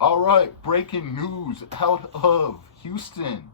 All right, breaking news out of Houston.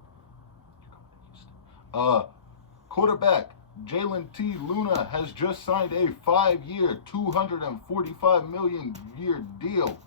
Quarterback Jalen T. Luna has just signed a 5-year, $245 million deal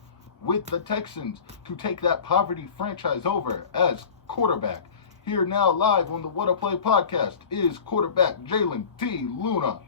with the Texans to take that poverty franchise over as quarterback. Here now live on the WhattaPlay podcast is quarterback Jalen T. Luna.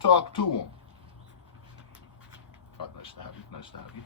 Talk to him. Oh, nice to have you. Nice to have you.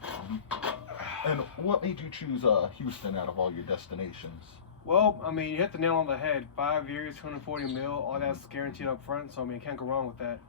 And what made you choose Houston out of all your destinations? Well, I mean, you hit the nail on the head. 5 years, 240 mil, all that's guaranteed up front. So I mean, can't go wrong with that.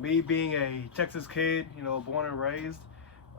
Me being a Texas kid, born and raised,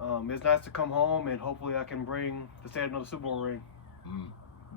it's nice to come home and hopefully I can bring the state another Super Bowl ring.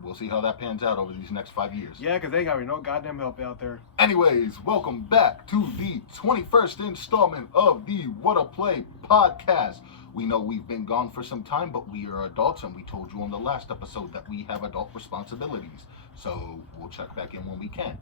We'll see how that pans out over these next 5 years. Yeah, because they got no goddamn help out there. Anyways, welcome back to the 21st installment of the WhattaPlay podcast. We know we've been gone for some time, but we are adults, and we told you on the last episode that we have adult responsibilities. So we'll check back in when we can.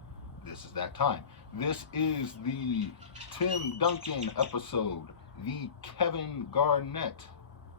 This is that time. This is the Tim Duncan episode, the Kevin Garnett,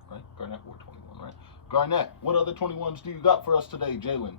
right? Garnett 421, right? Garnett, what other 21s do you got for us today, Jalen?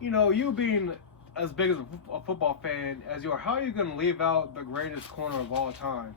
You being as big as a football fan as you are, how are you going to leave out the greatest corner of all time?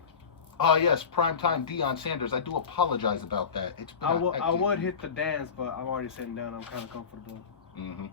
Oh, yes, primetime Deion Sanders. I do apologize about that. It's been I would hit the dance, but I'm already sitting down. I'm kind of comfortable. Mm-hmm.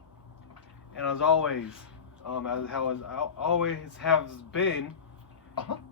And as always, as how it always has been,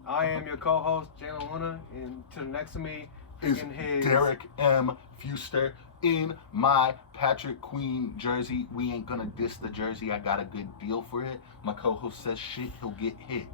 I am your co-host, Jalen and I, and to the next to me is Derek M. Fuster in my Patrick Queen jersey. We ain't gonna diss the jersey. I got a good deal for it. My co-host says shit, he'll get hit.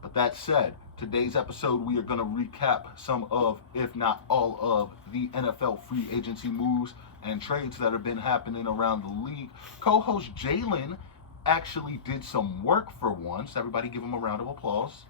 But that said, today's episode, we are going to recap some of, if not all of, the NFL free agency moves and trades that have been happening around the league. Co-host Jalen actually did some work for once. Everybody give him a round of applause.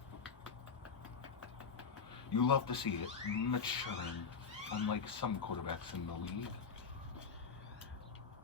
You love to see it maturing, unlike some quarterbacks in the league.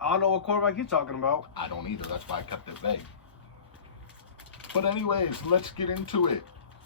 I don't know what quarterback you're talking about. I don't either. That's why I kept it vague. But anyways, let's get into it.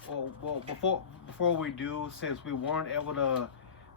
Well, before we do, since we weren't able to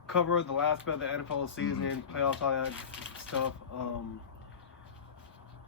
cover the last bit of the NFL season, playoffs, all that stuff,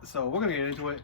so we're gonna get into it.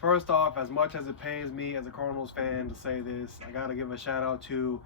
First off, as much as it pains me as a Cardinals fan to say this, I gotta give a shout out to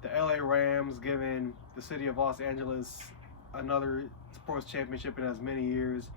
the LA Rams giving the city of Los Angeles another sports championship in as many years.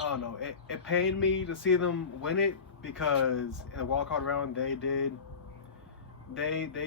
I don't know. It pained me to see them win it because in the wildcard round they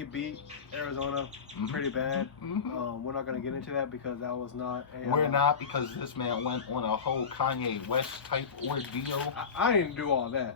beat Arizona pretty bad. We're not gonna get into that because that was not. We're not, because this man went on a whole Kanye West type ordeal. I didn't do all that.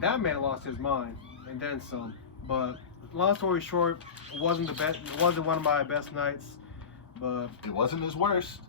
That man lost his mind and then some. But long story short, it wasn't the best. It wasn't one of my best nights, but it wasn't his worst.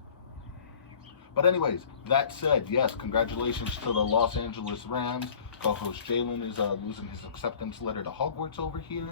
But anyways, that said, yes, congratulations to the Los Angeles Rams. Co-host Jalen is losing his acceptance letter to Hogwarts over here.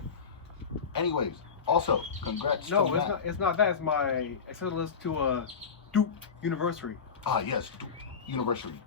Anyways, also, congrats to Matt. It's not that. It's my acceptance to Duke University. Ah, yes, Duke University.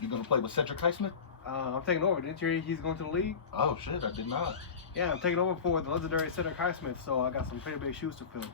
You going to play with Cedric Highsmith? I'm taking over. Didn't you hear he's going to the league? Oh, shit, I did not. Yeah, I'm taking over for the legendary Cedric Highsmith, so I got some pretty big shoes to fill.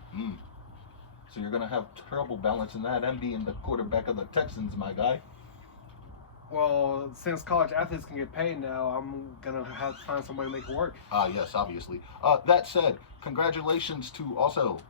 So you're going to have trouble balancing that and being the quarterback of the Texans, my guy. Well, since college athletes can get paid now, I'm going to have to find some way to make it work. Yes, obviously. That said, congratulations to also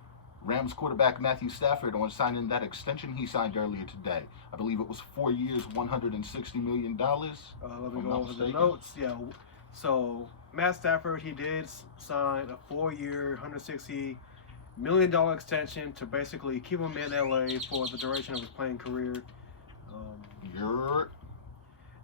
Rams quarterback Matthew Stafford on signing that extension he signed earlier today. I believe it was 4 years, $160 million. Let me go over the notes. Yeah, so Matt Stafford, he did sign a 4-year, $160 million extension to basically keep him in LA for the duration of his playing career.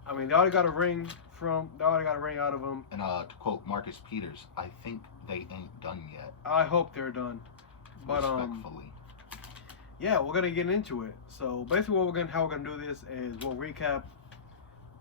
I mean, they already got a ring out of him. And to quote Marcus Peters, I think they ain't done yet. I hope they're done. But respectfully. Yeah, we're gonna get into it. So basically, how we're gonna do this is we'll recap,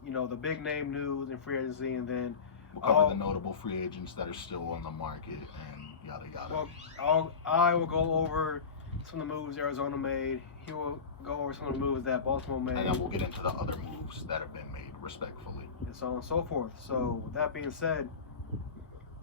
the big name news and free agency, and then we'll cover the notable free agents that are still on the market and yada yada. Well, I will go over some of the moves Arizona made. He will go over some of the moves that Baltimore made. And then we'll get into the other moves that have been made, respectfully. And so on and so forth. So with that being said,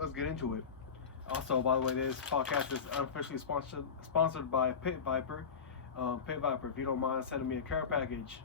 let's get into it. Also, by the way, this podcast is unofficially sponsored by Pit Viper. Pit Viper, if you don't mind sending me a care package,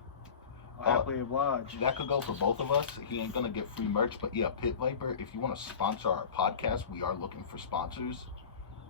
I'll happily oblige. That could go for both of us. He ain't gonna get free merch, but yeah, Pit Viper, if you want to sponsor our podcast, we are looking for sponsors.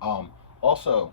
Also,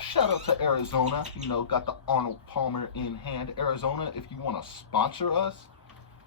shout out to Arizona. You know, got the Arnold Palmer in hand. Arizona, if you want to sponsor us,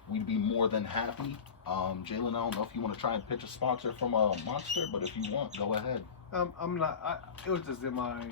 we'd be more than happy. Jalen, I don't know if you want to try and pitch a sponsor from a Monster, but if you want, go ahead. I'm not. It was just in my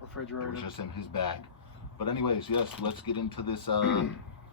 refrigerator. It was just in his bag. But anyways, yes, let's get into this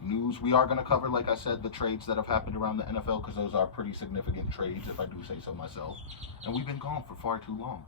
news. We are going to cover, like I said, the trades that have happened around the NFL because those are pretty significant trades, if I do say so myself. And we've been gone for far too long.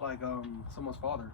Like someone's father.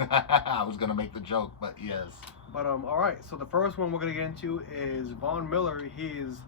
I was going to make the joke, but yes. But all right. So the first one we're going to get into is Von Miller. He is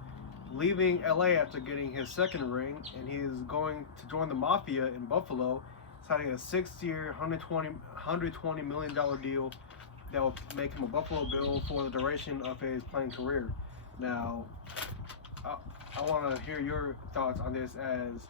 leaving LA after getting his second ring, and he is going to join the Mafia in Buffalo, signing a 6-year, $120 million deal that will make him a Buffalo Bill for the duration of his playing career. Now, I want to hear your thoughts on this, as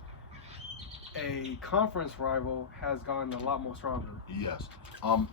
a conference rival has gotten a lot more stronger. Yes.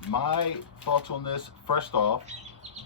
My thoughts on this, first off,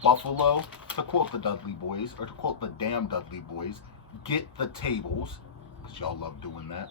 Buffalo, to quote the Dudley Boys, or to quote the damn Dudley Boys, get the tables, because y'all love doing that.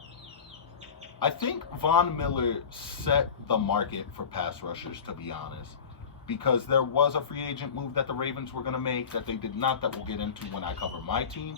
I think Von Miller set the market for pass rushers, to be honest, because there was a free agent move that the Ravens were going to make that they did not, that we'll get into when I cover my team.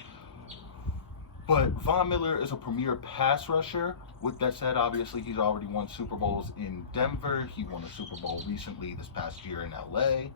But Von Miller is a premier pass rusher. With that said, obviously, he's already won Super Bowls in Denver. He won a Super Bowl recently this past year in LA.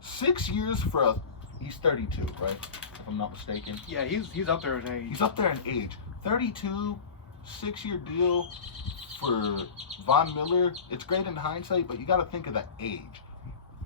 6 years for he's 32, right? If I'm not mistaken. Yeah, he's up there in age. He's up there in age. 32, 6-year deal for Von Miller. It's great in hindsight, but you got to think of the age.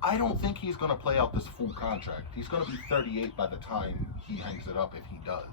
I don't think he's going to play out this full contract. He's going to be 38 by the time he hangs it up, if he does.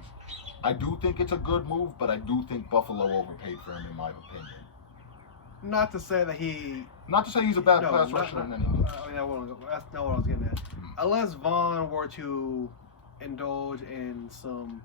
I do think it's a good move, but I do think Buffalo overpaid for him, in my opinion. Not to say that he... Not to say he's a bad pass rusher in any means. That's not what I was getting at. Unless Vaughn were to indulge in some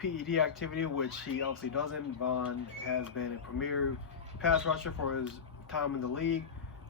PED activity, which he obviously doesn't. Vaughn has been a premier pass rusher for his time in the league.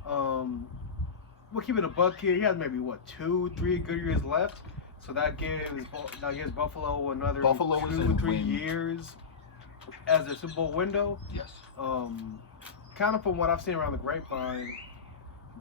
We'll keep it a buck here. He has maybe, 2-3 good years left. So that gives Buffalo another 2-3 years as a Super Bowl window. Yes. Kind of from what I've seen around the grapevine,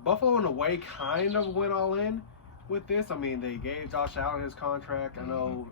Buffalo in a way kind of went all in with this. I mean, they gave Josh Allen his contract. I know.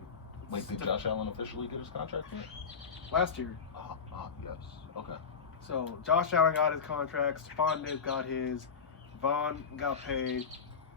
Wait, did Josh Allen officially get his contract yet? Last year. Yes. Okay. So Josh Allen got his contract. Stephon Diggs got his. Vaughn got paid.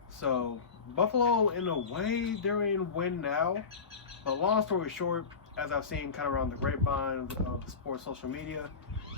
So Buffalo, in a way, they're in win now. But long story short, as I've seen kind of around the grapevine of sports social media,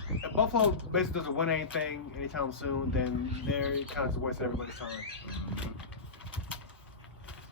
if Buffalo basically doesn't win anything anytime soon, then they're kind of wasting everybody's time.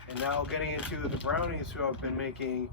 And now getting into the Brownies, who have been making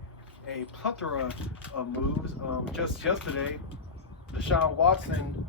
a plethora of moves. Just yesterday, Deshaun Watson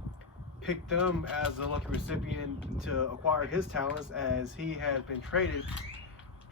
picked them as the lucky recipient to acquire his talents, as he had been traded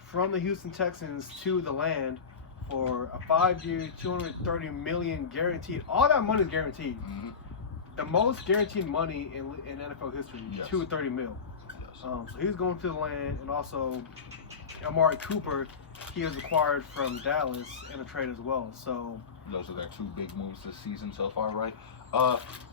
from the Houston Texans to the land for a 5-year, $230 million guaranteed. All that money is guaranteed. Mm-hmm. The most guaranteed money in NFL history, yes. $230 million. Yes. So he's going to the land, and also Amari Cooper, he was acquired from Dallas in a trade as well. So those are their two big moves this season so far, right?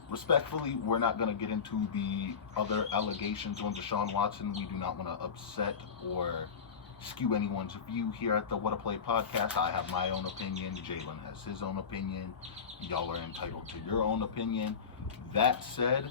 Respectfully, we're not going to get into the other allegations on Deshaun Watson. We do not want to upset or skew anyone's view here at the WhattaPlay podcast. I have my own opinion. Jalen has his own opinion. Y'all are entitled to your own opinion. That said,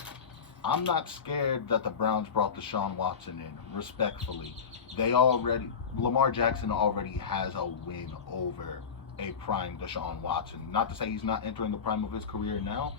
I'm not scared that the Browns brought Deshaun Watson in, respectfully. Lamar Jackson already has a win over a prime Deshaun Watson. Not to say he's not entering the prime of his career now,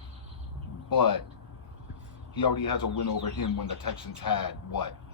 but he already has a win over him when the Texans had,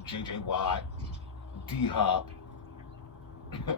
J.J. Watt, D-Hop,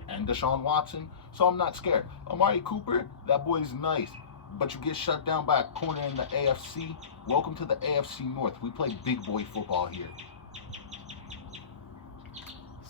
and Deshaun Watson. So I'm not scared. Amari Cooper, that boy's nice, but you get shut down by a corner in the AFC. Welcome to the AFC North. We play big boy football here.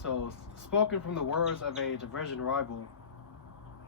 So, spoken from the words of a division rival,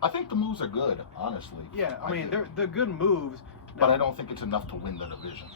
I think the moves are good, honestly. Yeah, I mean, they're good moves. But I don't think it's enough to win the division.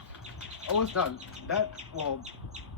Oh, it's not. Well,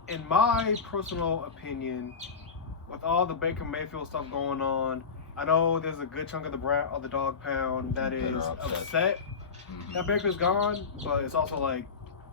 in my personal opinion, with all the Baker Mayfield stuff going on, I know there's a good chunk of the dog pound that is upset that Baker's gone, but it's also like,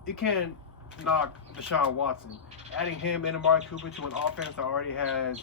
you can't knock Deshaun Watson. Adding him and Amari Cooper to an offense that already has,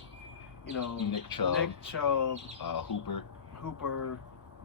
Nick Chubb, Hooper,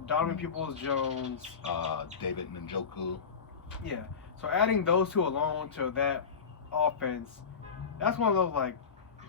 Donovan Peoples-Jones, David Njoku. Yeah. So adding those two alone to that offense, that's one of those like,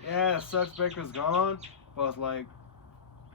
yeah, it sucks Baker's gone, but it's like,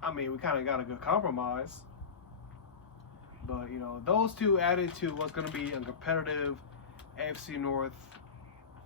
I mean, we kind of got a good compromise. But, those two added to what's going to be a competitive AFC North,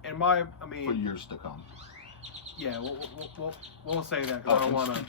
for years to come. Yeah, we'll say that because I don't want to.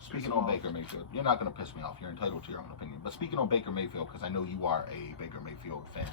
Speaking on Baker Mayfield, you're not going to piss me off. You're entitled to your own opinion. But speaking on Baker Mayfield, because I know you are a Baker Mayfield fan,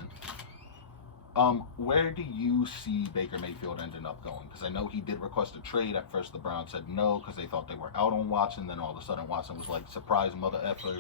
where do you see Baker Mayfield ending up going? Because I know he did request a trade. At first, the Browns said no because they thought they were out on Watson. Then all of a sudden, Watson was like, surprise, mother effer,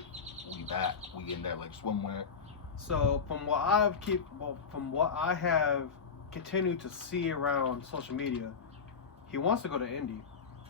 we back. We in there like swimwear. So from what I have continued to see around social media, he wants to go to Indy.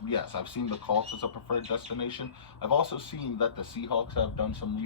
Yes, I've seen the Colts as a preferred destination. I've also seen that the Seahawks have done some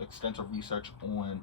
extensive research on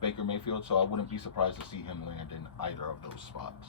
Baker Mayfield, so I wouldn't be surprised to see him land in either of those spots.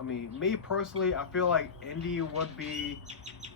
I mean, me personally, I feel like Indy would be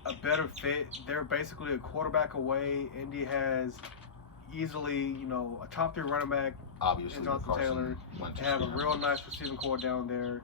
a better fit. They're basically a quarterback away. Indy has easily, a top 3 running back. Obviously, Jonathan Taylor. They have a real nice receiving core down there.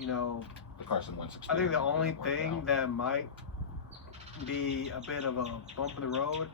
The Carson Wentz experience. I think the only thing that might be a bit of a bump in the road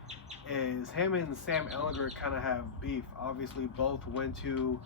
is him and Sam Ellinger kind of have beef. Obviously, both went to,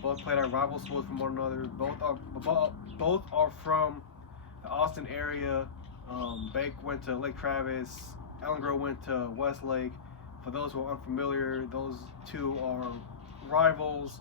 both played at rival schools from one another. Both are from the Austin area. Bake went to Lake Travis. Ellinger went to Westlake. For those who are unfamiliar, those two are rivals,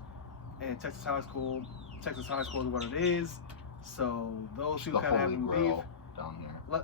and Texas High School is what it is. So those two kind of having beef down here.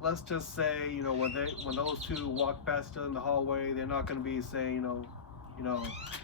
Let's just say, when those two walk past in the hallway, they're not going to be saying,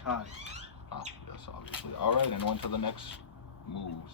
hi. Yes, obviously. All right, and on to the next moves.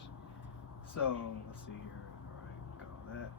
So let's see here. All right, got all that.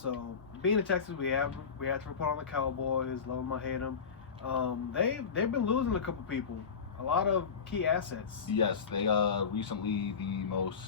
So being in Texas, we have to report on the Cowboys. Love them or hate them. They've been losing a couple people. A lot of key assets. Yes, they recently the most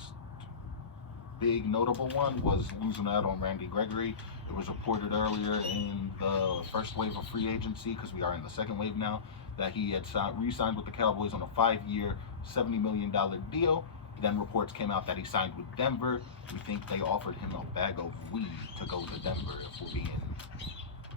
big notable one was losing out on Randy Gregory. It was reported earlier in the first wave of free agency, because we are in the second wave now, that he had re-signed with the Cowboys on a 5-year, $70 million deal. Then reports came out that he signed with Denver. We think they offered him a bag of weed to go to Denver, if we're being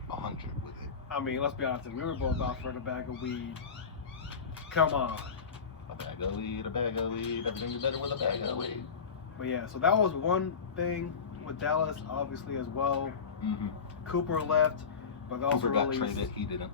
100 with it. I mean, let's be honest, we were both offered a bag of weed. Come on. A bag of weed, everything's better with a bag of weed. But yeah, so that was one thing with Dallas, obviously, as well. Cooper left, but also Cooper got traded. He didn't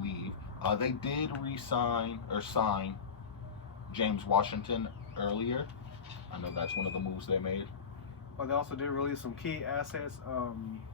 leave. They did sign James Washington earlier. I know that's one of the moves they made. But they also did release some key assets.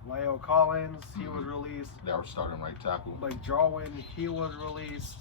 La'el Collins, he was released. They were starting right tackle. Like Jarwin, he was released.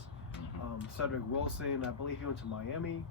Cedric Wilson, I believe he went to Miami.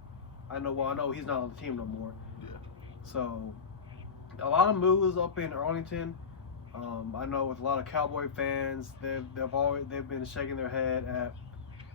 I know he's not on the team no more. Yeah. So a lot of moves up in Arlington. I know with a lot of Cowboy fans, they've been shaking their head at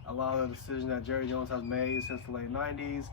a lot of the decisions that Jerry Jones has made since the late '90s.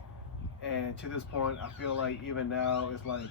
And to this point, I feel like even now it's like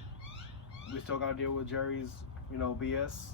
we still got to deal with Jerry's, BS.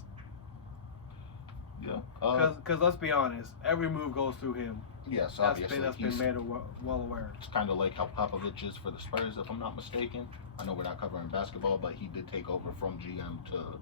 Yeah. Because let's be honest, every move goes through him. Yes, obviously. That's been made well aware. It's kind of like how Popovich is for the Spurs, if I'm not mistaken. I know we're not covering basketball, but he did take over from GM to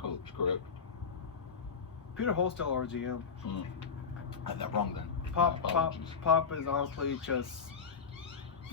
coach, correct? Peter Holstill or GM. I had that wrong then. Pop is honestly just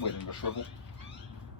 waiting to shrivel.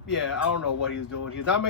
Yeah, I don't know what he's doing. He's not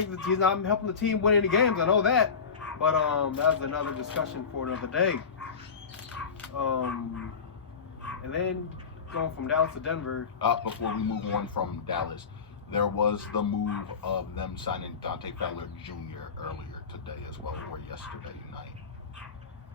helping the team win any games. I know that, but that's another discussion for another day. And then going from Dallas to Denver. Before we move on from Dallas, there was the move of them signing Dante Fowler Jr. earlier today as well, or yesterday night.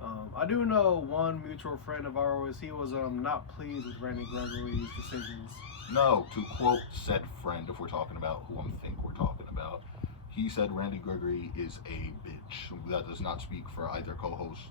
I do know one mutual friend of ours. He was not pleased with Randy Gregory's decisions. No, to quote said friend, if we're talking about who I think we're talking about, he said Randy Gregory is a bitch. That does not speak for either co-host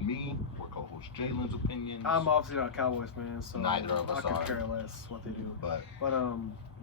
me or co-host Jalen's opinions. I'm obviously not a Cowboys fan, so neither of us I are. could care less what they do. But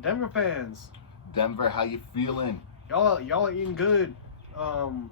Denver fans, Denver, how you feeling? y'all are eating good. Y'all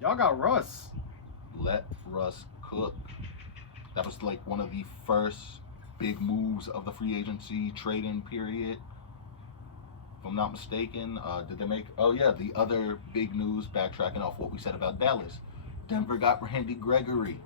got Russ. Let Russ cook. That was like one of the first big moves of the free agency trading period. If I'm not mistaken, did they make? Oh yeah, the other big news. Backtracking off what we said about Dallas, Denver got Randy Gregory.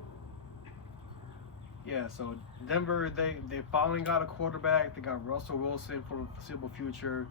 Yeah, so Denver, they finally got a quarterback. They got Russell Wilson for the foreseeable future.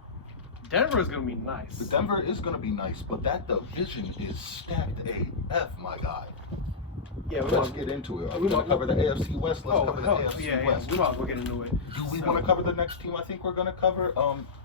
Denver is gonna be nice. The Denver is gonna be nice, but that division is stacked AF, my guy. Yeah, let's get into it. Are we gonna cover the AFC West? Let's cover the AFC West. We might as well get into it. Do we want to cover the next team? I think we're gonna cover.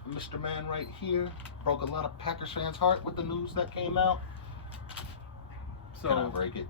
Mr. Man right here broke a lot of Packers fans' heart with the news that came out. So can I break it?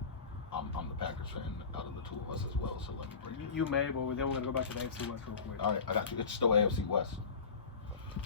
I'm the Packers fan out of the two of us as well, so let me break it. You may, but then we're gonna go back to the AFC West real quick. All right, I got you. It's still AFC West.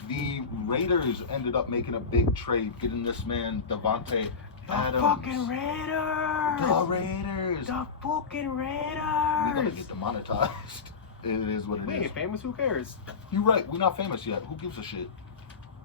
The Raiders ended up making a big trade, getting this man Devontae Adams. The fucking Raiders! The Raiders! The fucking Raiders! We're gonna get demonetized. It is what it is. We ain't famous. Who cares? You're right. We're not famous yet. Who gives a shit?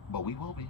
But we will be.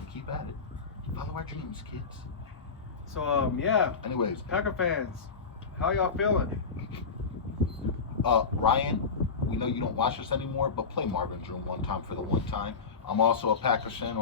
We keep at it. Follow our dreams, kids. So yeah. Anyways, Packer fans, how y'all feeling? Ryan, we know you don't watch us anymore, but play Marvin's Room one time for the one time. I'm also a Packers fan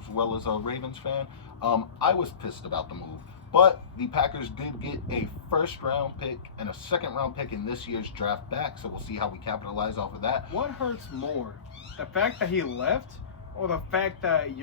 as well as a Ravens fan. I was pissed about the move, but the Packers did get a first-round pick and a second-round pick in this year's draft back, so we'll see how we capitalize off of that. What hurts more, the fact that he left, or the fact that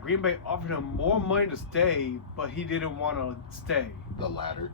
Green Bay offered him more money to stay, but he didn't want to stay? The latter.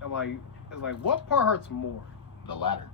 It's like, what part hurts more? The latter.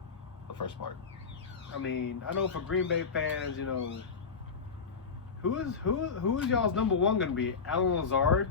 The first part. I mean, I know for Green Bay fans, you know, who's y'all's number one gonna be? Alan Lazard,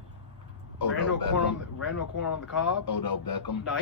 Randall Corn on the Cob. Odell Beckham. No,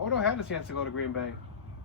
Odell had his chance to go to Green Bay.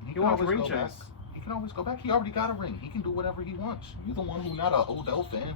He wants a ring chase. He can always go back. He already got a ring. He can do whatever he wants. You're the one who's not an Odell fan.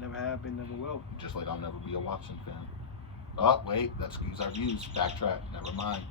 Never have been, never will. Just like I'll never be a Watson fan. Oh, wait, that skews our views. Backtrack. Never mind.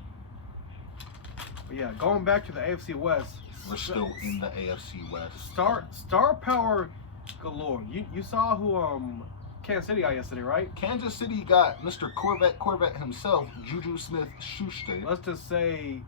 But yeah, going back to the AFC West. We're still in the AFC West. Star power galore. You saw who Kansas City got yesterday, right? Kansas City got Mr. Corvette himself, Juju Smith-Schuster. Let's just say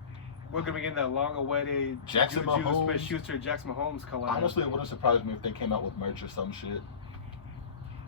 we're gonna be getting that long-awaited Jackson Juju Mahomes. Smith-Schuster, Jackson Mahomes collab. Honestly, it wouldn't surprise me if they came out with merch or some shit.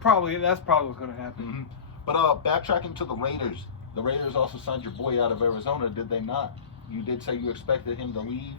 That's probably what's gonna happen. Mm-hmm. But backtracking to the Raiders. The Raiders also signed your boy out of Arizona, did they not? You did say you expected him to leave.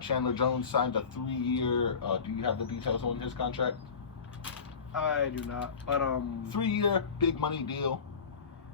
Chandler Jones signed a 3-year. Do you have the details on his contract? I do not, but 3-year big money deal.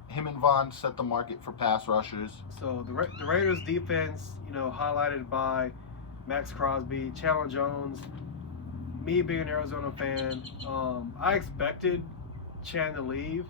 Him and Vaughn set the market for pass rushers. So the Raiders defense, you know, highlighted by Max Crosby, Chandler Jones. Me being an Arizona fan, I expected Chan to leave.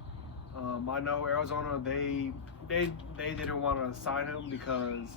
I know Arizona they didn't want to sign him because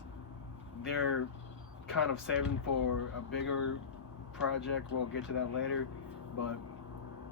they're kind of saving for a bigger project. We'll get to that later, but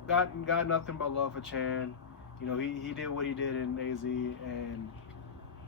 got nothing but love for Chan. You know, he did what he did in AZ, and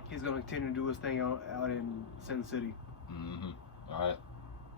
he's gonna continue to do his thing out in Sin City. Mm-hmm. All right,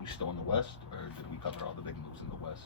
we still in the West, or did we cover all the big moves in the West?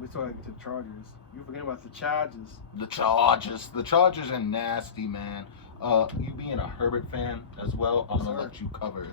We still have to the Chargers. You forget about the Chargers. The Chargers are nasty, man. You being a Herbert fan as well, I'm gonna let you cover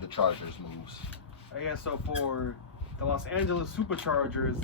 the Chargers moves. Yeah, so for the Los Angeles Superchargers,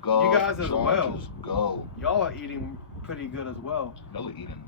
go, you guys as Chargers, well. Go. Y'all are eating pretty good as well. Y'all are eating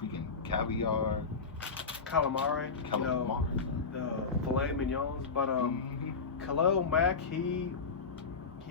freaking caviar, calamari. You know, the filet mignons. But Khalil Mack, he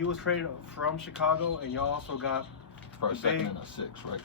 was traded from Chicago, and y'all also got for a second and a 6, right?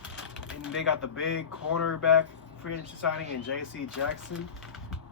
And they got the big cornerback free agency signing in J.C. Jackson.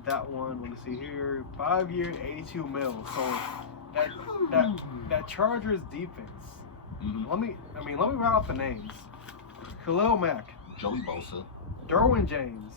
That one, let me see here, 5-year, $82 million. So that Chargers defense. Mm-hmm. Let me run off the names. Khalil Mack, Joey Bosa, Derwin James.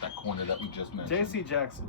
That corner that we just mentioned. J.C. Jackson.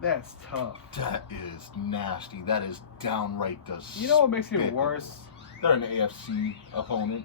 That's tough. That is nasty. That is downright disgusting. You know what makes it even worse? They're an AFC opponent.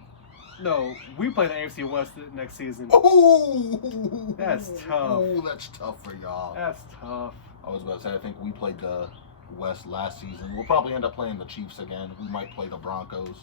No, we play the AFC West next season. Oh, that's tough. Oh, that's tough for y'all. That's tough. I was about to say, I think we played the West last season. We'll probably end up playing the Chiefs again. We might play the Broncos.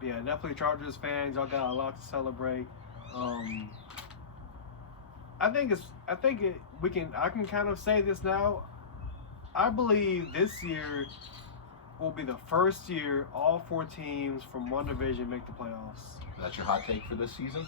Yeah, definitely Chargers fans. Y'all got a lot to celebrate. I can kind of say this now. I believe this year will be the first year all 4 teams from one division make the playoffs. That's your hot take for this season?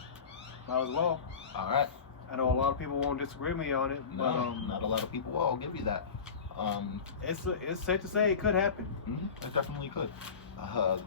Might as well. All right. I know a lot of people won't disagree with me on it. No, but, not a lot of people will. I'll give you that. It's safe to say it could happen. It definitely could.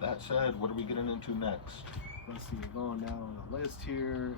That said, what are we getting into next? Let's see, going down on the list here.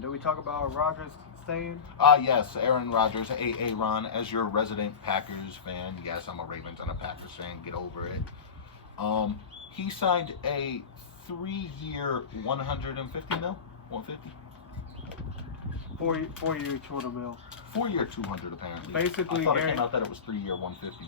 Did we talk about Rodgers staying? Yes, Aaron Rodgers, Aaron, as your resident Packers fan. Yes, I'm a Ravens and a Packers fan. Get over it. He signed a 3-year, 150 mil, 150. 4-year, 200 mil. 4-year, 200 apparently. Basically, I thought it came out that it was 3-year, 150.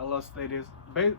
Unless they just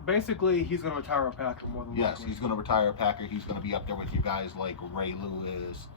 basically he's gonna retire a Packer more than Yes, likely. he's gonna retire a Packer. He's gonna be up there with you guys like Ray Lewis.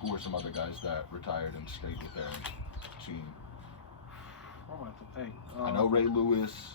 Who are some other guys that retired and stayed with their team? I'm about to think. I know Ray Lewis.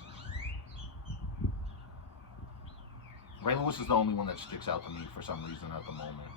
Ray Lewis is the only one that sticks out to me for some reason at the moment.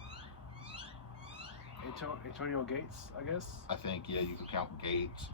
Antonio Gates, I guess. I think, yeah, you could count Gates.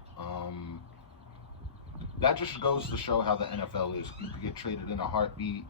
That just goes to show how the NFL is. You could get traded in a heartbeat.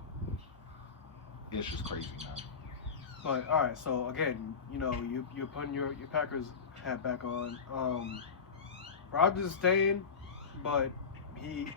It's just crazy, man. But all right, so again, you're putting your Packers hat back on. Rodgers is staying, but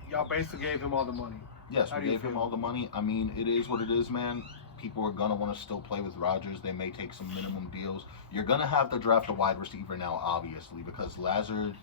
y'all basically gave him all the money. Yes, we gave him all the money. I mean, it is what it is, man. People are gonna want to still play with Rodgers. They may take some minimum deals. You're gonna have to draft a wide receiver now, obviously, because Lazard,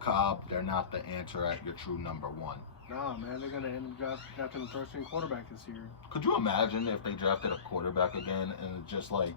Cobb, they're not the answer at your true number 1. Nah, man, they're gonna end up drafting a third-string quarterback this year. Could you imagine if they drafted a quarterback again and just like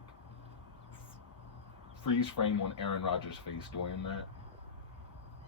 freeze frame on Aaron Rodgers' face during that?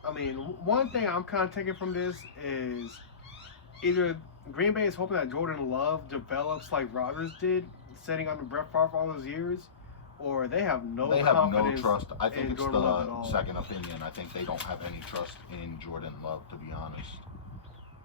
I mean, one thing I'm kind of taking from this is either Green Bay is hoping that Jordan Love develops like Rodgers did, sitting under Brett Favre all those years, or they have no confidence. Trust. I think in it's Jordan Love at all. the second opinion. I think they don't have any trust in Jordan Love, to be honest.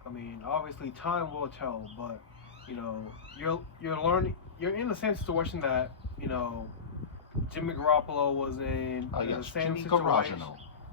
I mean, obviously time will tell, but you're learning. You're in the same situation that Jimmy Garoppolo was in. The same situation.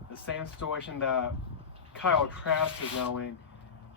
The same situation that Kyle Trask is now in.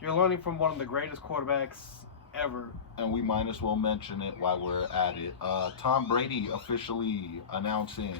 You're learning from one of the greatest quarterbacks ever. And we might as well mention it while we're at it. Tom Brady officially announcing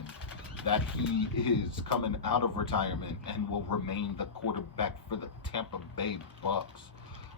that he is coming out of retirement and will remain the quarterback for the Tampa Bay Bucks.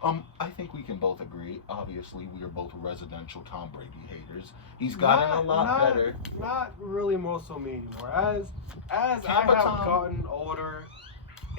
I think we can both agree. Obviously, we are both residential Tom Brady haters. He's gotten a lot better. Not really more so me anymore. As I have gotten older,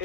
I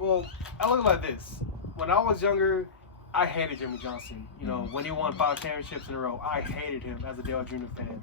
look at it like this. When I was younger, I hated Jimmy Johnson. When he won 5 championships in a row, I hated him as a Dale Jr. fan.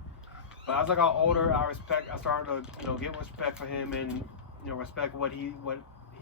But as I got older, I started to get respect for him and respect what he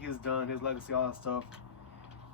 has done, his legacy, all that stuff.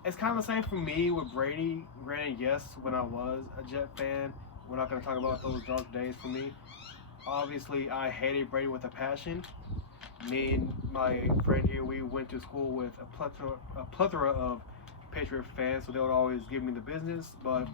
It's kind of the same for me with Brady. Granted, yes, when I was a Jet fan, we're not going to talk about those dark days for me. Obviously, I hated Brady with a passion. Me and my friend here, we went to school with a plethora of Patriot fans, so they would always give me the business. But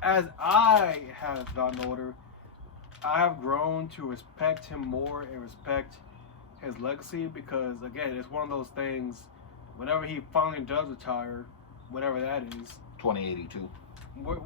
as I have gotten older, I have grown to respect him more and respect his legacy because, again, it's one of those things. Whenever he finally does retire, whenever that is, 2082,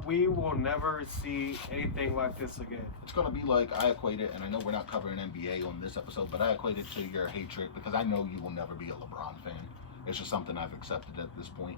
we will never see anything like this again. It's going to be like, I equate it, and I know we're not covering NBA on this episode, but I equate it to your hatred because I know you will never be a LeBron fan. It's just something I've accepted at this point.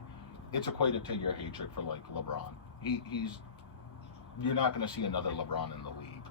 It's equated to your hatred for like LeBron. You're not going to see another LeBron in the league.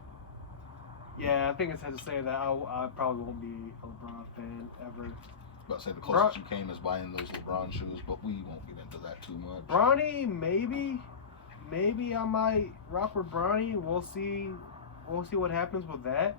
Yeah, I think it's safe to say that I probably won't be a LeBron fan ever. But say the closest you came is buying those LeBron shoes, but we won't get into that too much. Bronny, maybe I might rock with Bronny. We'll see what happens with that.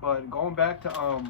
But going back to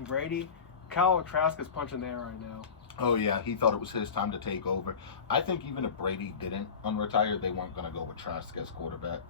Brady, Kyle Trask is punching the air right now. Oh yeah, he thought it was his time to take over. I think even if Brady didn't unretire, they weren't gonna go with Trask as quarterback.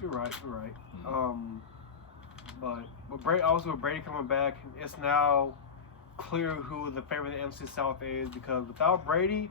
You're right. But with Brady coming back, it's now clear who the favorite in the NFC South is, because without Brady,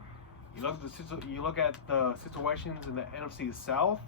you look at the situations in the NFC South,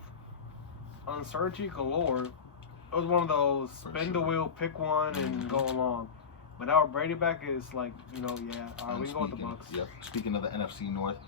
uncertainty galore. It was one of those spin the wheel, pick one, and go along. But now Brady back is like, all right, we can go with the Bucks. Yep. Speaking of the NFC North,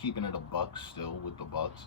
keeping it a Bucks still with the Bucks.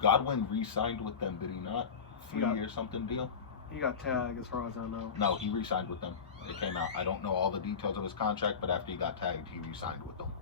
Godwin re-signed with them, did he not? 3-year something deal? He got tagged as far as I know. No, he re-signed with them. It came out. I don't know all the details of his contract, but after he got tagged, he re-signed with them.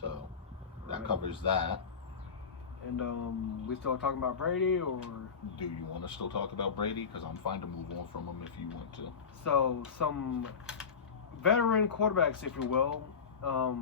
So that covers that. And we still talking about Brady, or do you want to still talk about Brady? Because I'm fine to move on from him if you want to. So some veteran quarterbacks, if you will. A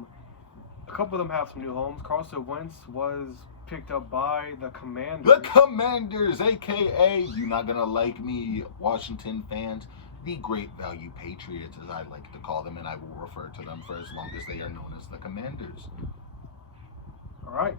couple of them have some new homes. Carson Wentz was picked up by the Commanders. The Commanders, a.k.a. you're not going to like me, Washington fans, the Great Value Patriots, as I like to call them, and I will refer to them for as long as they are known as the Commanders. All right.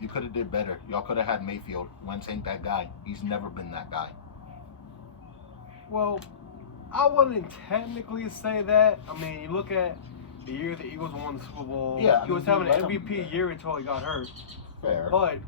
You could have did better. Y'all could have had Mayfield. Wentz ain't that guy. He's never been that guy. Well, I wouldn't technically say that. I mean, you look at the year the Eagles won the Super Bowl. Yeah, he was having an MVP year until he got hurt. Fair. But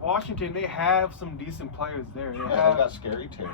Washington, they have some decent players there. They they got Scary Terry.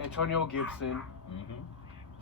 Antonio Gibson. Mm-hmm.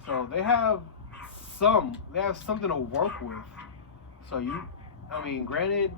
So they have something to work with. So granted,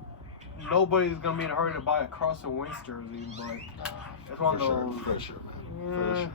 nobody's gonna be in a hurry to buy a Carson Wentz jersey, but it's one of those. For sure, man. For sure.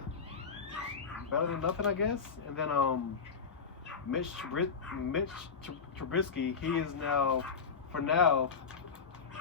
Better than nothing, I guess. And then Mitch Trubisky, he is now, for now.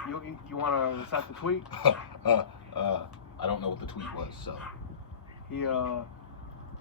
You want to recite the tweet? I don't know what the tweet was, so. He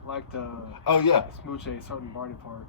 liked to. Oh yeah. Smooch a certain body part.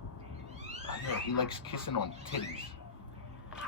Yeah, he likes kissing on titties.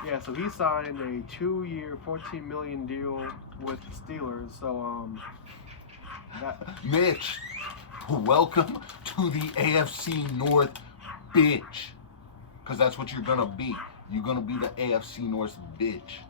Yeah, so he signed a 2-year, $14 million deal with the Steelers. So Mitch, welcome to the AFC North, bitch. Because that's what you're gonna be. You're gonna be the AFC North bitch.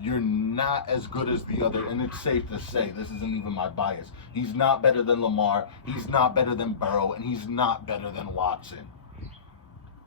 You're not as good as the other, and it's safe to say, this isn't even my bias. He's not better than Lamar, he's not better than Burrow, and he's not better than Watson.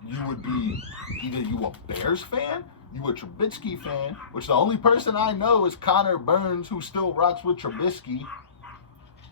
You would be either you a Bears fan, you a Trubisky fan, which the only person I know is Connor Burns, who still rocks with Trubisky.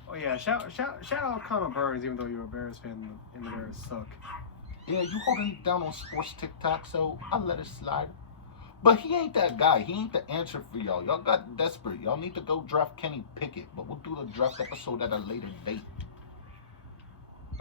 Oh yeah, shout out Connor Burns, even though you're a Bears fan and the Bears suck. Yeah, you holding it down on sports TikTok, so I'll let it slide. But he ain't that guy. He ain't the answer for y'all. Y'all got desperate. Y'all need to go draft Kenny Pickett. But we'll do the draft episode at a later date.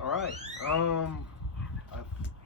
All right.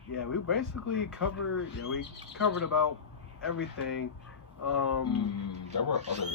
Yeah, we basically covered. Yeah, we covered about everything. There were other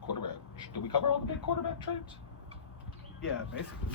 quarterback. Did we cover all the big quarterback trades? Yeah, basically.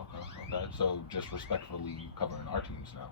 Okay. So just respectfully covering our teams now.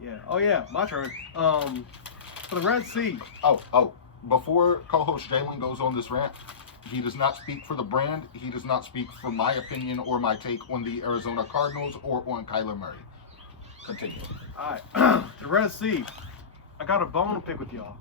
Yeah. Oh yeah, my turn. For the Red Sea. Oh. Before co-host Jalen goes on this rant, he does not speak for the brand. He does not speak for my opinion or my take on the Arizona Cardinals or on Kyler Murray. Continue. All right. The Red Sea. I got a bone to pick with y'all.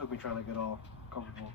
Look, me trying to get all comfortable.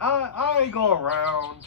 I go around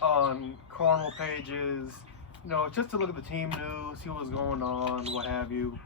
on Cardinal pages, just to look at the team news, see what's going on, what have you.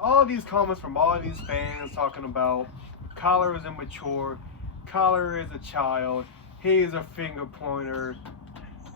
All these comments from all of these fans talking about Kyler is immature, Kyler is a child, he is a finger pointer.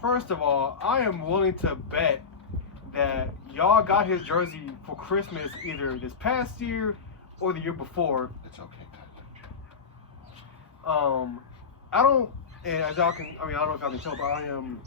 First of all, I am willing to bet that y'all got his jersey for Christmas either this past year or the year before. It's okay, and as y'all can, I don't know if y'all can tell, but I am,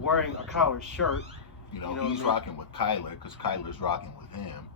wearing a Kyler shirt. He's rocking with Kyler because Kyler's rocking with him.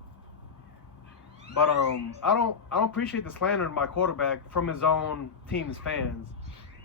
But I don't appreciate the slander of my quarterback from his own team's fans.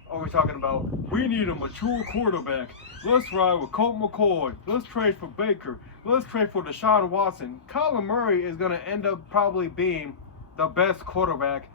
Always talking about, we need a mature quarterback. Let's ride with Colt McCoy. Let's trade for Baker. Let's trade for Deshaun Watson. Kyler Murray is going to end up probably being the best quarterback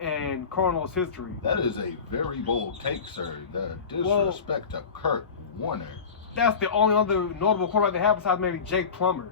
in Cardinals history. That is a very bold take, sir. The disrespect to Kurt Warner. That's the only other notable quarterback they have besides maybe Jake Plummer.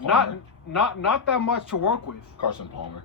Palmer. Not that much to work with. Carson Palmer.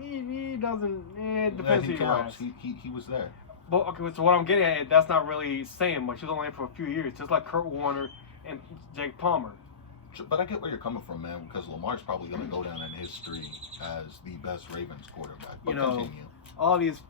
He doesn't. It depends who you ask. He was there. But okay, so what I'm getting at, that's not really saying much. He was only in for a few years, just like Kurt Warner and Jake Palmer. But I get where you're coming from, man, because Lamar's probably going to go down in history as the best Ravens quarterback. But continue. All these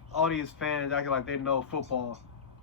fans acting like they know football.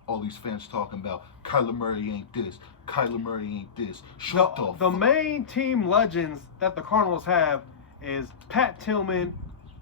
All these fans talking about Kyler Murray ain't this, Kyler Murray ain't this. Shut the The main team legends that the Cardinals have is Pat Tillman,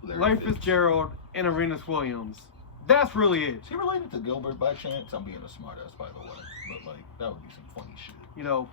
Larry Fitzgerald, and Arenas Williams. That's really it. Is he related to Gilbert by chance? I'm being a smartass, by the way. But, like, that would be some funny shit.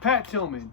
Pat Tillman,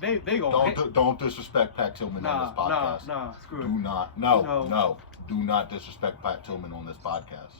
they go. Don't disrespect Pat Tillman on this podcast. Nah, screw it. Do not. No. Do not disrespect Pat Tillman on this podcast.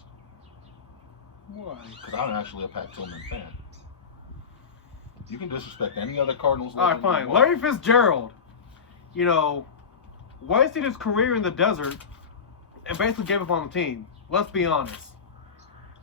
Why? Because I'm actually a Pat Tillman fan. You can disrespect any other Cardinals. All right, fine. Larry Fitzgerald, wasted his career in the desert and basically gave up on the team. Let's be honest.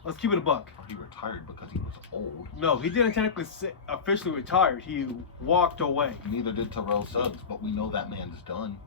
Let's keep it a buck. He retired because he was old. No, he didn't technically officially retire. He walked away. Neither did Terrell Suggs, but we know that man's done.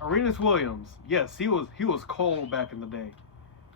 Arenas Williams, yes, he was cold back in the day.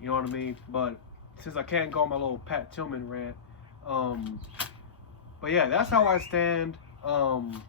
You know what I mean? But since I can't go on my little Pat Tillman rant, but yeah, that's how I stand. Cardinal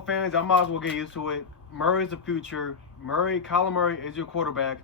fans, I might as well get used to it. Murray's the future. Kyler Murray is your quarterback.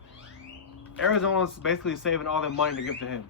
Arizona's basically saving all their money to give to him.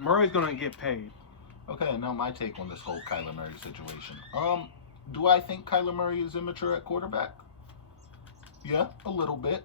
Murray's gonna get paid. Okay, now my take on this whole Kyler Murray situation. Do I think Kyler Murray is immature at quarterback? Yeah, a little bit.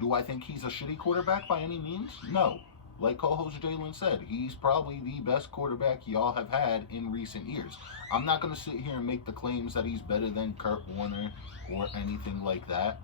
Do I think he's a shitty quarterback by any means? No. Like Cohost Jalen said, he's probably the best quarterback y'all have had in recent years. I'm not going to sit here and make the claims that he's better than Kurt Warner or anything like that.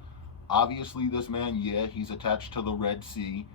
Obviously, this man, he's attached to the Red Sea.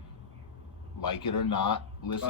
Like it or not, listen.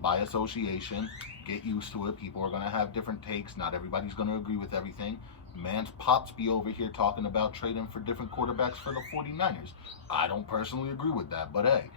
By association. Get used to it. People are going to have different takes. Not everybody's going to agree with everything. Man's pops be over here talking about trading for different quarterbacks for the 49ers. I don't personally agree with that, but hey,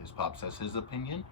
his pops has his opinion.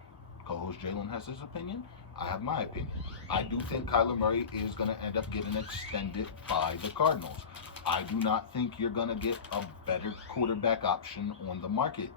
Co-host Jalen has his opinion. I have my opinion. I do think Kyler Murray is going to end up getting extended by the Cardinals. I do not think you're going to get a better quarterback option on the market.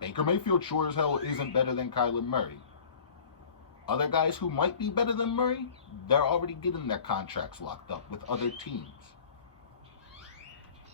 Baker Mayfield sure as hell isn't better than Kyler Murray. Other guys who might be better than Murray, they're already getting their contracts locked up with other teams.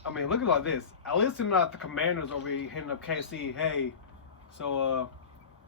I mean, look at it like this. At least they're not the Commanders over here hitting up KC. Hey, so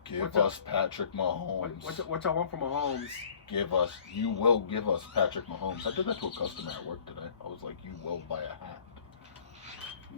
give us Patrick Mahomes. What y'all want from Mahomes? You will give us Patrick Mahomes. I did that to a customer at work today. I was like, you will buy a hat.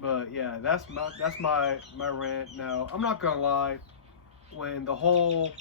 But yeah, that's my rant. Now, I'm not gonna lie. When the whole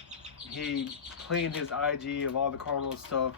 he cleaned his IG of all the Cardinals stuff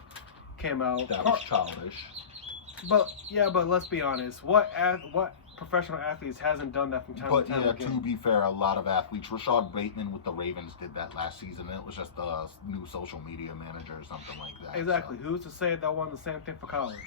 came out, that was childish. But let's be honest. What professional athletes hasn't done that from time to time? But yeah, to be fair, a lot of athletes. Rashad Bateman with the Ravens did that last season, and it was just a new social media manager or something like that. Exactly. So. Who's to say that wasn't the same thing for Kyler?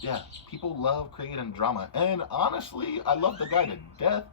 Yeah, people love creating drama, and honestly, I love the guy to death.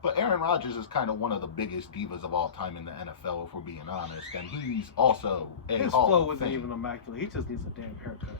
But Aaron Rodgers is kind of one of the biggest divas of all time in the NFL, if we're being honest. And he's also a His Hall flow of wasn't Fame. even immaculate. He just needs a damn haircut.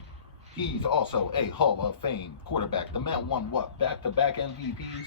He's also a Hall of Fame quarterback. The man won, back-to-back MVPs?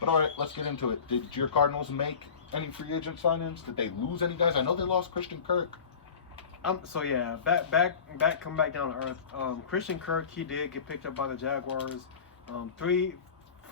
But all right, let's get into it. Did your Cardinals make any free agent signings? Did they lose any guys? I know they lost Christian Kirk. So yeah, come back down to earth. Christian Kirk, he did get picked up by the Jaguars.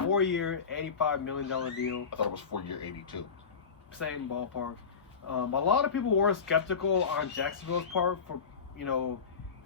4-year, $85 million deal. I thought it was 4-year, 82. Same ballpark. A lot of people were skeptical on Jacksonville's part for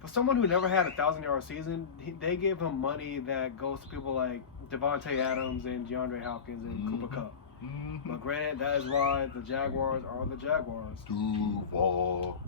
someone who never had a 1,000-yard season. They gave him money that goes to people like Devontae Adams and DeAndre Hopkins and Cooper Kupp. Mm-hmm. But granted, that is why the Jaguars are the Jaguars. Duval.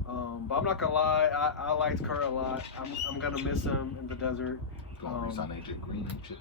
But I'm not gonna lie, I liked Kurt a lot. I'm gonna miss him in the desert. Gonna resign AJ Green and shit.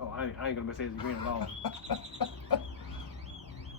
Oh, I ain't gonna miss AJ Green at all.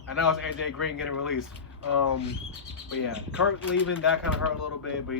I know it's AJ Green getting released. But yeah, Kurt leaving, that kind of hurt a little bit. But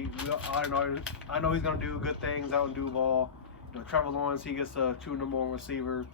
I know he's gonna do good things out in Duval. Trevor Lawrence, he gets a true number one receiver.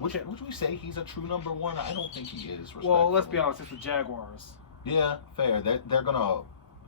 Would we say he's a true number one? I don't think he is. Well, let's be honest, it's the Jaguars. Yeah, fair. They're gonna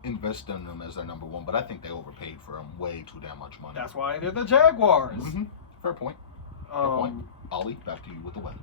invest in him as their number one, but I think they overpaid for him way too damn much money. That's why they're the Jaguars. Fair point. Fair point. Ollie, back to you with the weather.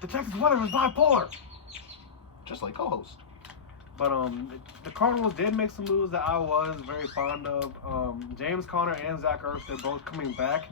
The Texas weather is bipolar. Just like co-host. But the Cardinals did make some moves that I was very fond of. James Conner and Zach Ertz, they're both coming back.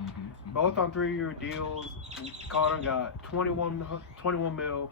Both on 3-year deals. Conner got 21 mil,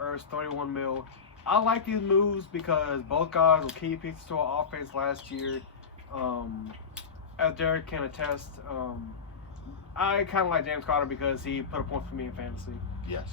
Ertz 31 mil. I like these moves because both guys were key pieces to our offense last year. As Derek can attest, I kind of like James Conner because he put a point for me in fantasy. Yes.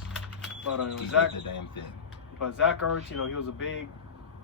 But he Zach, did the damn thing. But Zach Ertz, he was a big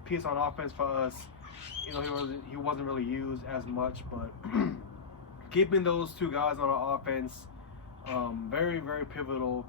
piece on offense for us. He wasn't really used as much, but keeping those two guys on our offense, very, very pivotal.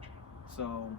So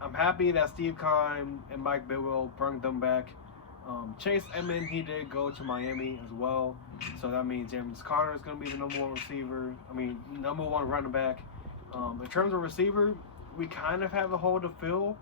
I'm happy that Steve Keim and Mike Bidwell brought them back. Chase Edmonds, he did go to Miami as well. So that means James Conner is going to be the number one receiver. Number one running back. In terms of receiver, we kind of have a hole to fill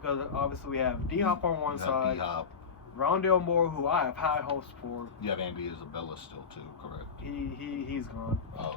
because obviously we have D-Hop on one side. D-Hop. Rondale Moore, who I have high hopes for. You have Andy Isabella still too, correct? He's gone. Oh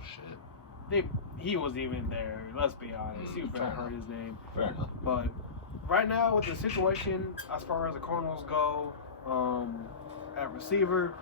shit. He wasn't even there. Let's be honest. You better heard his name. Fair enough. But right now with the situation, as far as the Cardinals go, at receiver,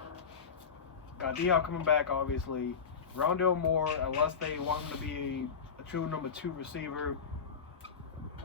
got D-Hop coming back, obviously. Rondale Moore, unless they want him to be a true number 2 receiver,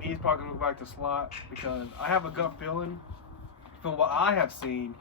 he's probably going to go back to slot because I have a gut feeling from what I have seen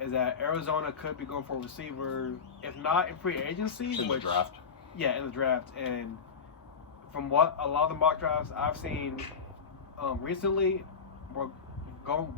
is that Arizona could be going for a receiver, if not in free agency. In the draft. Yeah, in the draft. And from what a lot of the mock drafts I've seen recently,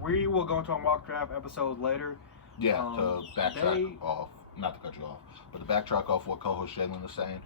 we will go into a mock draft episode later. Yeah, to backtrack off, not to cut you off, but to backtrack off what co-host Jalen was saying,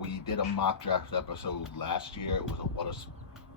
we did a mock draft episode last year. It was a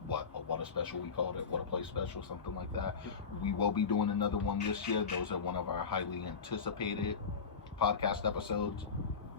what a special we called it, WhattaPlay special, something like that. We will be doing another one this year. Those are one of our highly anticipated podcast episodes.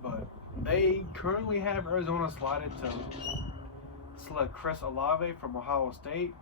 But they currently have Arizona slotted to select Chris Olave from Ohio State.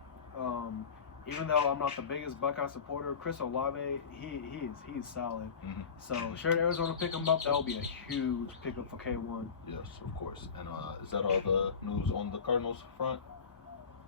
Even though I'm not the biggest Buckeye supporter, Chris Olave, he's solid. So should Arizona pick him up, that will be a huge pickup for K1. Yes, of course. And is that all the news on the Cardinals front?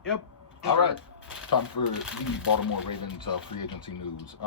Yep. All right. Time for the Baltimore Ravens free agency news.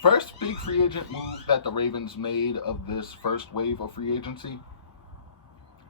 First big free agent move that the Ravens made of this first wave of free agency.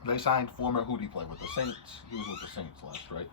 They signed former, who did he play with? The Saints. He was with the Saints last, right?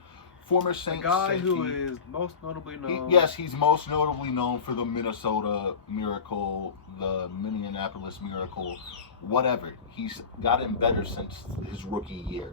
Former Saints guy safety. who is most notably known. He's most notably known for the Minnesota Miracle, the Minneapolis Miracle, whatever. He's gotten better since his rookie year.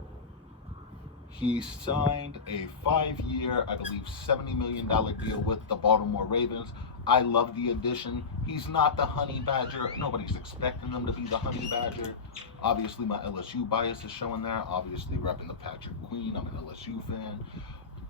He signed a 5-year, I believe, $70 million deal with the Baltimore Ravens. I love the addition. He's not the Honey Badger. Nobody's expecting him to be the Honey Badger. Obviously, my LSU bias is showing there. Obviously, repping the Patrick Queen. I'm an LSU fan.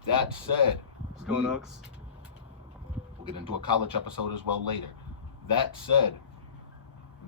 That said, Let's go Ducks. We'll get into a college episode as well later. That said,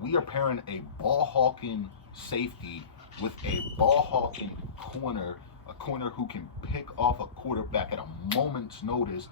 we are pairing a ball-hawking safety with a ball-hawking corner, a corner who can pick off a quarterback at a moment's notice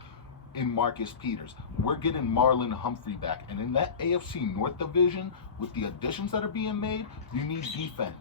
in Marcus Peters. We're getting Marlon Humphrey back. And in that AFC North division, with the additions that are being made, you need defense.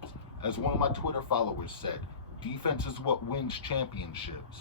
As one of my Twitter followers said, defense is what wins championships.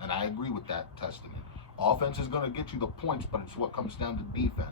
And I agree with that testament. Offense is going to get you the points, but it's what comes down to defense.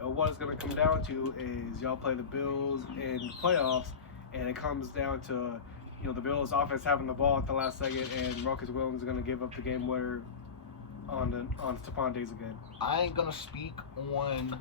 What it's going to come down to is y'all play the Bills in the playoffs, and it comes down to the Bills' offense having the ball at the last second, and Marcus Williams is going to give up the game winner on Stephon Diggs again. I ain't going to speak on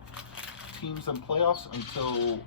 teams and playoffs until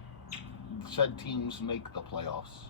said teams make the playoffs.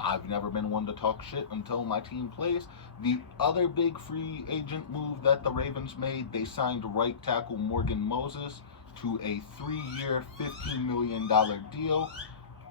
I've never been one to talk shit until my team plays. The other big free agent move that the Ravens made, they signed right tackle Morgan Moses to a 3-year, $15 million deal.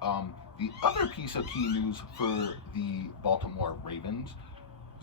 The other piece of key news for the Baltimore Ravens,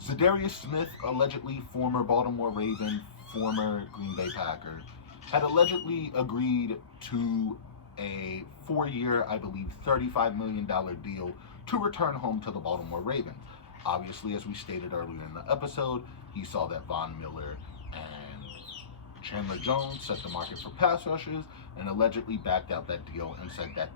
Zadarius Smith, allegedly former Baltimore Raven, former Green Bay Packer, had allegedly agreed to a 4-year, I believe, $35 million deal to return home to the Baltimore Ravens. Obviously, as we stated earlier in the episode, he saw that Von Miller and Chandler Jones set the market for pass rushes and allegedly backed out that deal and said that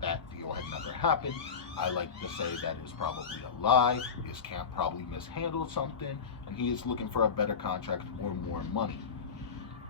that deal had never happened. I like to say that is probably a lie. His camp probably mishandled something, and he is looking for a better contract or more money.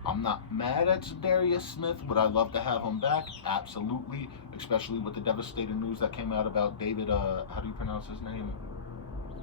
I'm not mad at Darius Smith. Would I love to have him back? Absolutely, especially with the devastating news that came out about David, how do you pronounce his name?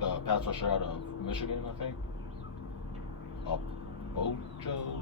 The pass rusher out of Michigan, I think. Bojo?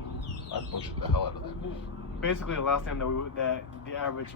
I butchered the hell out of that. Basically, the last name that the average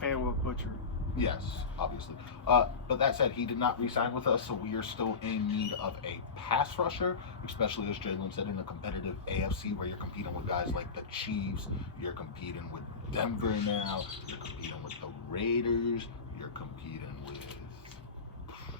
fan would butcher. Yes, obviously. But that said, he did not re-sign with us, so we are still in need of a pass rusher, especially as Jalen said, in a competitive AFC where you're competing with guys like the Chiefs, you're competing with Denver now, you're competing with the Raiders, you're competing with...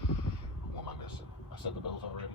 Who am I missing? I said the Bills already?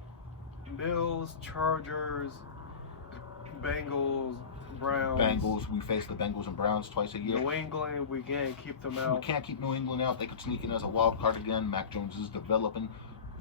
Bills, Chargers, Bengals, Browns. Bengals. We face the Bengals and Browns twice a year. New England, we can't keep them out. We can't keep New England out. They could sneak in as a wild card again. Mac Jones is developing.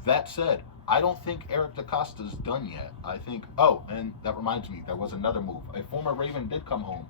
That said, I don't think Eric DeCosta's done yet. I think... Oh, and that reminds me, there was another move. A former Raven did come home.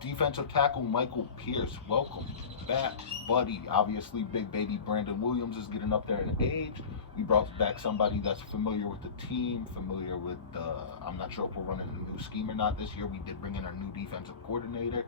Defensive tackle Michael Pierce. Welcome back, buddy. Obviously, big baby Brandon Williams is getting up there in age. We brought back somebody that's familiar with the team, familiar with the... I'm not sure if we're running a new scheme or not this year. We did bring in our new defensive coordinator.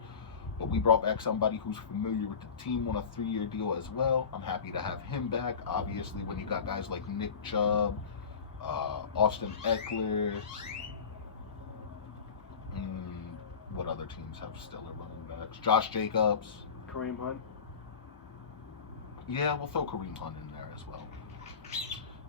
But we brought back somebody who's familiar with the team on a 3-year deal as well. I'm happy to have him back. Obviously, when you got guys like Nick Chubb, Austin Eckler... what other teams have stellar running backs? Josh Jacobs. Kareem Hunt. Yeah, we'll throw Kareem Hunt in there as well.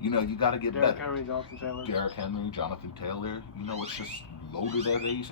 You know, you got to get Derrick better. Henry, Jonathan Taylor. Derrick Henry, Jonathan Taylor. You know, it's just loaded at ace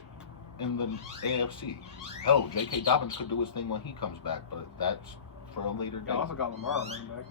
in the AFC. Hell, J.K. Dobbins could do his thing when he comes back, but that's for a later day. I also got Lamar running back.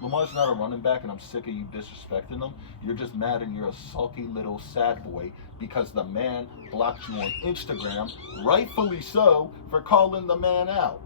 Lamar's not a running back, and I'm sick of you disrespecting him. You're just mad and you're a salty little sad boy because the man blocked you on Instagram, rightfully so, for calling the man out.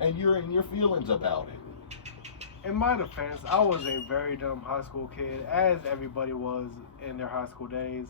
And you're in your feelings about it. In my defense, I was a very dumb high school kid, as everybody was in their high school days.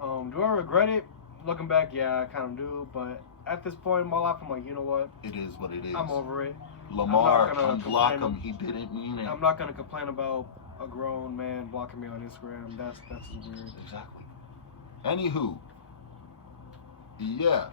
Do I regret it? Looking back, yeah, I kind of do. But at this point in my life, I'm like, you know what? It is what it is. I'm over it. Lamar, unblock him. He didn't mean it. I'm not going to complain about a grown man blocking me on Instagram. That's just weird. Exactly. Anywho, yeah.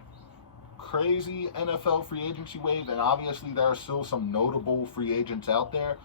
Crazy NFL free agency wave, and obviously there are still some notable free agents out there.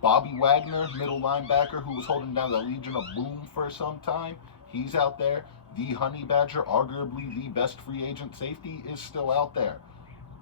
Bobby Wagner, middle linebacker, who was holding down the Legion of Boom for some time, he's out there. The Honey Badger, arguably the best free agent safety, is still out there.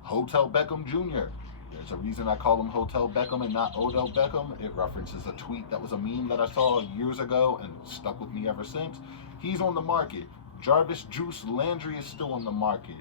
Hotel Beckham Jr. There's a reason I call him Hotel Beckham and not Odell Beckham. It references a tweet that was a meme that I saw years ago and stuck with me ever since. He's on the market. Jarvis Juice Landry is still on the market.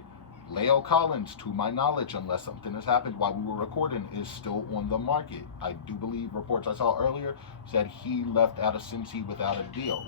Leo Collins, to my knowledge, unless something has happened while we were recording, is still on the market. I do believe reports I saw earlier said he left out of Cincy without a deal.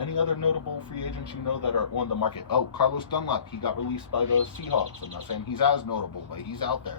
Any other notable free agents you know that are on the market? Oh, Carlos Dunlap, he got released by the Seahawks. I'm not saying he's as notable, but he's out there.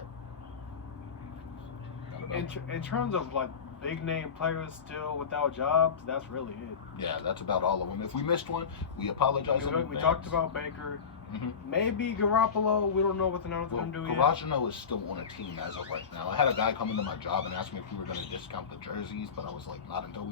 In terms of like big name players still without jobs, that's really it. Yeah, that's about all of them. If we missed one, we apologize. We talked about Baker. Mm-hmm. Maybe Garoppolo. We don't know what the numbers going to do yet. Garagino is still on a team as of right now. I had a guy come into my job and ask me if we were going to discount the jerseys, but I was like, not until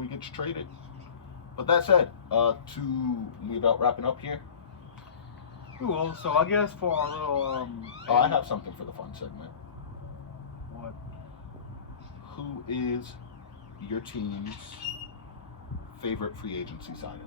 we get traded. But that said, we about wrapping up here. Cool. So I guess for our little I have something for the fun segment. What? Who is your team's favorite free agency signing?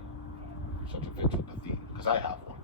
Such a fits with the theme, because I have one.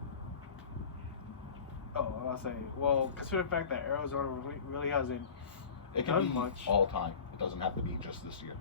Oh, I'll say, well, consider the fact that Arizona really hasn't done much. All time. It doesn't have to be just this year.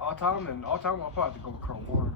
All time, I'll probably have to go with Kurt Warner.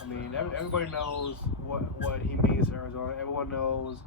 I mean, everybody knows what he means to Arizona. Everyone knows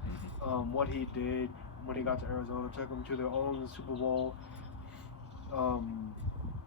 what he did when he got to Arizona. Took them to their own Super Bowl.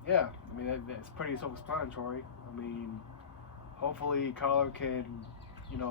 Yeah, I mean, that's pretty self-explanatory. I mean, hopefully Kyler can,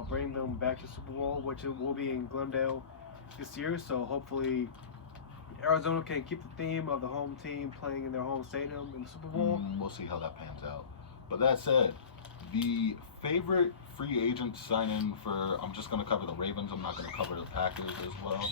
bring them back to Super Bowl, which will be in Glendale this year. So hopefully Arizona can keep the theme of the home team playing in their home stadium in the Super Bowl. We'll see how that pans out. But that said, the favorite free agent signing for, I'm just going to cover the Ravens. I'm not going to cover the Packers as well.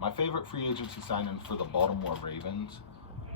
My favorite free agency signing for the Baltimore Ravens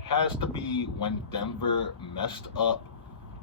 has to be when Denver messed up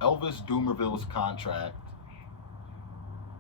Elvis Dumerville's contract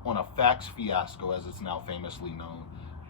on a fax fiasco, as it's now famously known.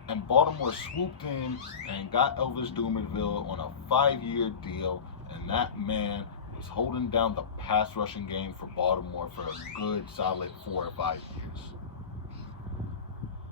And Baltimore swooped in and got Elvis Dumerville on a 5-year deal, and that man was holding down the pass rushing game for Baltimore for a good, solid 4 or 5 years.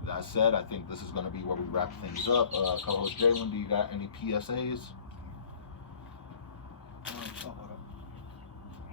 That said, I think this is going to be where we wrap things up. Co-host Jalen, do you got any PSAs?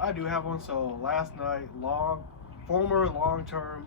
I do have one. So last night, long-time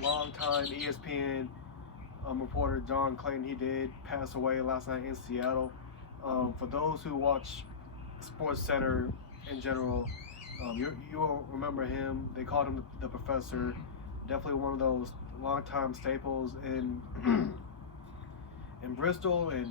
ESPN reporter John Clayton, he did pass away last night in Seattle. For those who watch Sports Center in general, you'll remember him. They called him the Professor. Definitely one of those long-time staples in Bristol and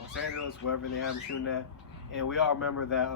Los Angeles, wherever they have him shooting at. And we all remember that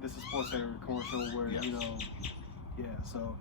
this is Sports Center commercial where Yes. So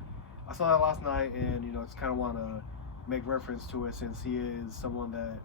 I saw that last night, and just kind of want to make reference to it since he is someone that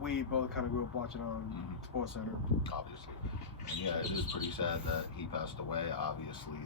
we both kind of grew up watching on Sports Center. Obviously. And yeah, it is pretty sad that he passed away. Obviously,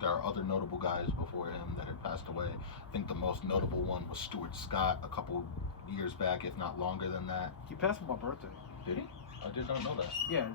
there are other notable guys before him that had passed away. I think the most notable one was Stuart Scott a couple years back, if not longer than that. He passed on my birthday. Did he? I did not know that. Yeah,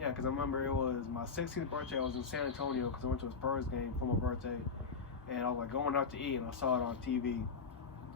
because I remember it was my 16th birthday. I was in San Antonio because I went to a Spurs game for my birthday, and I was like going out to eat, and I saw it on TV.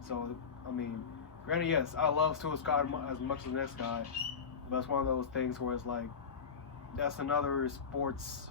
So, I mean, granted, yes, I love Stuart Scott as much as the next guy, but it's one of those things where it's like, that's another sports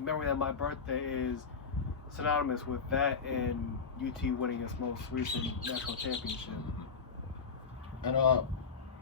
memory that my birthday is synonymous with that and UT winning its most recent national championship. And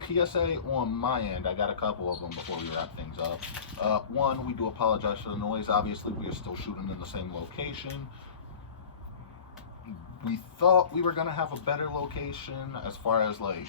PSA on my end, I got a couple of them before we wrap things up. One, we do apologize for the noise. Obviously, we are still shooting in the same location. We thought we were going to have a better location as far as like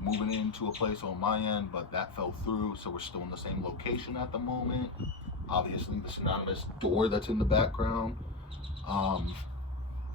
moving into a place on my end, but that fell through, so we're still in the same location at the moment. Obviously, the synonymous door that's in the background.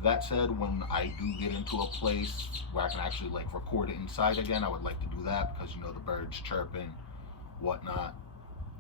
That said, when I do get into a place where I can actually like record it inside again, I would like to do that because the birds chirping, whatnot.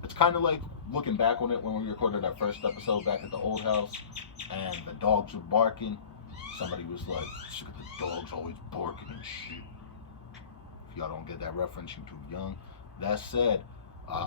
It's kind of like looking back on it when we recorded our first episode back at the old house, and the dogs were barking. Somebody was like, "Look at the dogs always barking and shit." If y'all don't get that reference, you're too young. That said,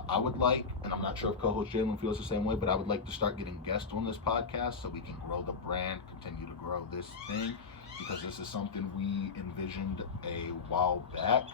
I would like, and I'm not sure if co-host Jalen feels the same way, but I would like to start getting guests on this podcast so we can grow the brand, continue to grow this thing, because this is something we envisioned a while back.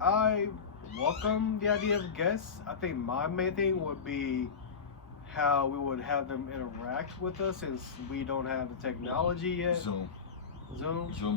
I welcome the idea of guests. I think my main thing would be how we would have them interact with us since we don't have the technology yet. Zoom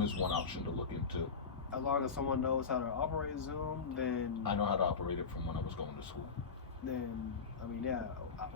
is one option to look into. As long as someone knows how to operate Zoom, then I know how to operate it from when I was going to school. Then I mean, yeah,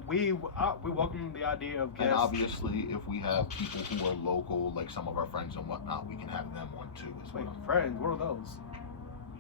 we welcome the idea of guests. And obviously, if we have people who are local, like some of our friends and whatnot, we can have them on too as well. Wait, friends? What are those?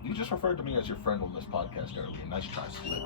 You just referred to me as your friend on this podcast earlier. Nice try, Slip.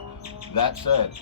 That said,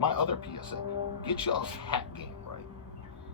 my other PSA: get y'all's hat game right.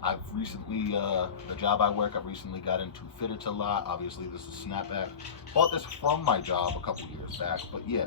I've recently, the job I work, I've recently got into fitteds a lot. Obviously, this is snapback. Bought this from my job a couple years back, but yeah,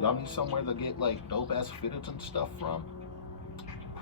y'all need somewhere to get like dope ass fitteds and stuff from.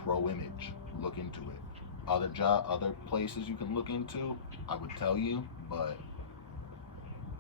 Pro Image, look into it. Other places you can look into, I would tell you, but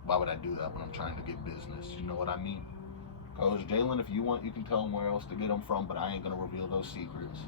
why would I do that when I'm trying to get business? You know what I mean? Coach Jalen, if you want, you can tell them where else to get them from, but I ain't gonna reveal those secrets.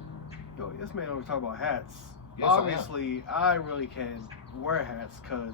Yo, this man always talk about hats. Yes, obviously, I really can't wear hats because,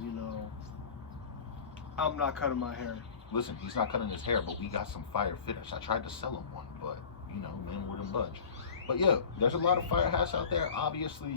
I'm not cutting my hair. Listen, he's not cutting his hair, but we got some fire fitters. I tried to sell him one, but, man wouldn't budge. But yeah, there's a lot of fire hats out there. Obviously,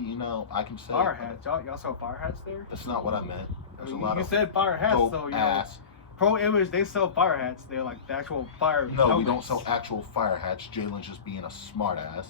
I can say... Fire hats? Y'all sell fire hats there? That's not what I meant. There's a lot you of said fire hats, dope so, ass. Pro Image, they sell fire hats. They're like the actual fire No, helmets. we don't sell actual fire hats. Jalen's just being a smart ass,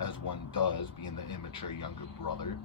as one does, being the immature younger brother.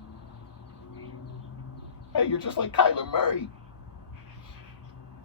Hey, you're just like Kyler Murray.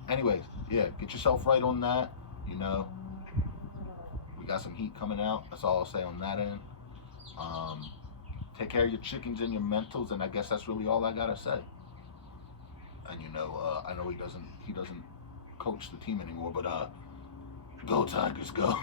Anyways, yeah, get yourself right on that. You know, we got some heat coming out. That's all I'll say on that end. Take care of your chickens and your mentals, and I guess that's really all I gotta say. And you know, I know he doesn't coach the team anymore, but go Tigers, go.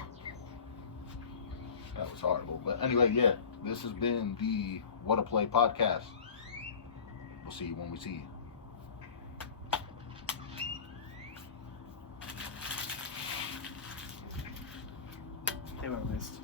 That was horrible. But anyway, yeah, this has been the WhattaPlay podcast. We'll see you when we see you. They were missed.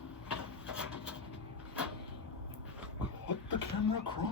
Put the camera across.